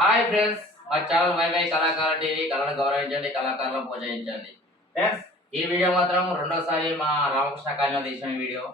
Hi friends, మా channel YY కళాకార TV. కళను గౌరవించండి, కళాకారులను ప్రోత్సహించండి. ఫ్రెండ్స్, ఈ వీడియో మాత్రం రెండోసారి మా రామకృష్ణ కాలనీ తీసిన వీడియో.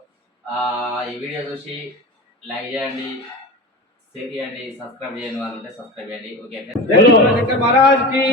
ఈ వీడియో చూసి లైక్ చేయండి, షేర్ చేయండి, సబ్స్క్రైబ్ చేయండి. వాళ్ళు ఉంటే సబ్స్క్రైబ్ చేయండి. Okay friends. महाराज की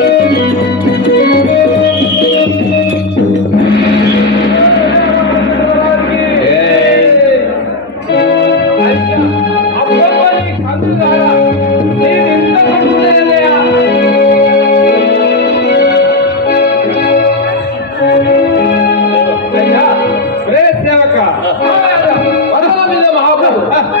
బాబు.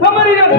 తమరి యొక్క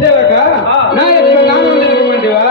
సేవక నా యొక్క నామం తెలియటువంటివా?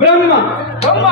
బ్రహ్మ బ్రహ్మ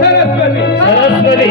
సరస్వతి సరస్వతి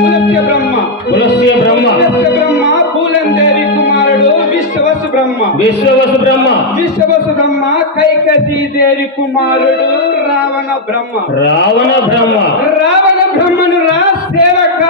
పులస్య బ్రహ్మ పులస్య బ్రహ్మ పులస్య బ్రహ్మ పూలందేరి కుమారుడు విశ్వవసు బ్రహ్మ విశ్వవసు బ్రహ్మ విశ్వవసు బ్రహ్మ కైకసీ దేవి కుమారుడు రావణ బ్రహ్మ రావణ బ్రహ్మ రావణ బ్రహ్మను రా సేవక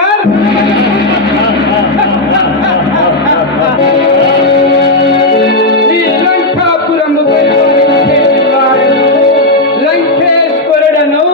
ఈ లంకాపురము పరిపాలించేవాడును, లంకేశ్వరుడను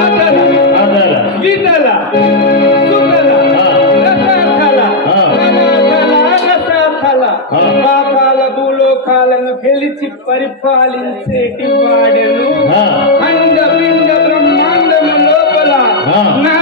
అదల విదల సుదల రసాతల రసాతల పాతాల భూలోకాలను గెలిచి పరిపాలించేటి వాడెను అండ పిండ బ్రహ్మాండము లోపల నా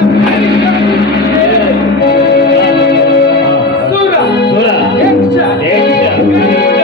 సుర సుర యక్ష యక్ష గరుడ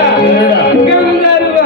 గంధర్వ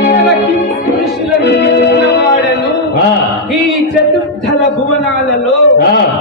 ఇతర కింపురుషులను గెలిచిన వాడెను ఈ చతుర్థల భువనాలలో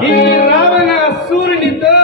ఈ రావణ సూర్యునితో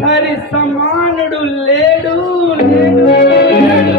సరి సమానుడు లేడు లేడు లేడు.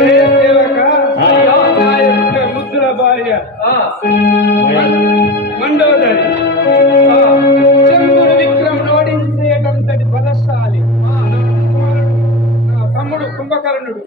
రే సేవక, నా యొక్క ముద్దుల భార్య మండోదరి చెంబుడు విక్రమ్ ఓడించేటంతటి బలశాలి నా తమ్ముడు కుంభకర్ణుడు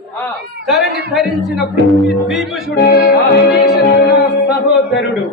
ధరణి ధరించిన పృథ్వీ ద్విభుషుడు విభీషణుడు నా సహోదరుడు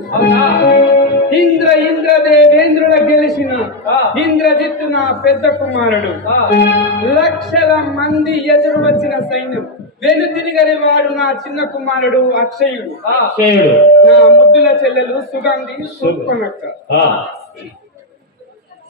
ఇంద్రదేవేంద్రుల గెలిచిన ఇంద్రజిత్తు నా పెద్ద కుమారుడు లక్షల మంది ఎదురు వచ్చిన సైన్యం వెను తిరిగని వాడు నా చిన్న కుమారుడు అక్షయుడు నా ముద్దుల చెల్లెలు సుగంధి సుప్పనక్క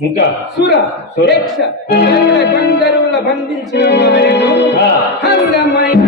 ఇంకా సుర యక్ష గంధర్వుల బంధించిన వాడను అందమైన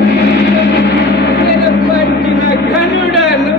పట్టిన ఘనుడను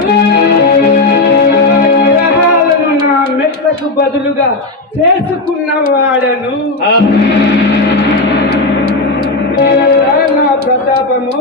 గ్రహాలను నా మెట్లకు బదులుగా చేసుకున్న వాడను నా ప్రతాపము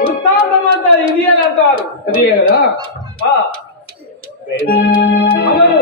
వృత్తాంతమంతా ఇది అని అంటారు అదే కదా. అమరు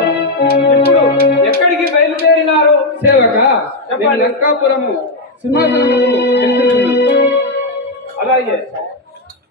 ఇప్పుడు ఎక్కడికి బయలుదేరినారు సేవక? చెప్పండి. లంకాపురము సింహాసనము అలాగే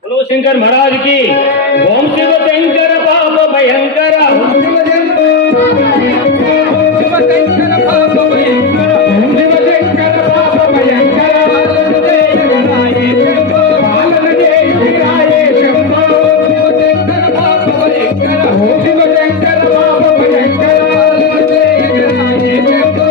बोलो शंकर महाराज की ओम शिव शंकर पाप भयंकर శివ శంకర పాప భయంకర శివ శంకర పాప భయంకర పాలన జయ శంభో శివ శంకర పాప భయంకర శివ శంకర పాప భయంకర పాలన జయ శంభో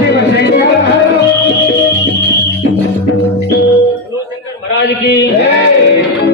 శివ శివ శివ बोलो शंकर महाराज की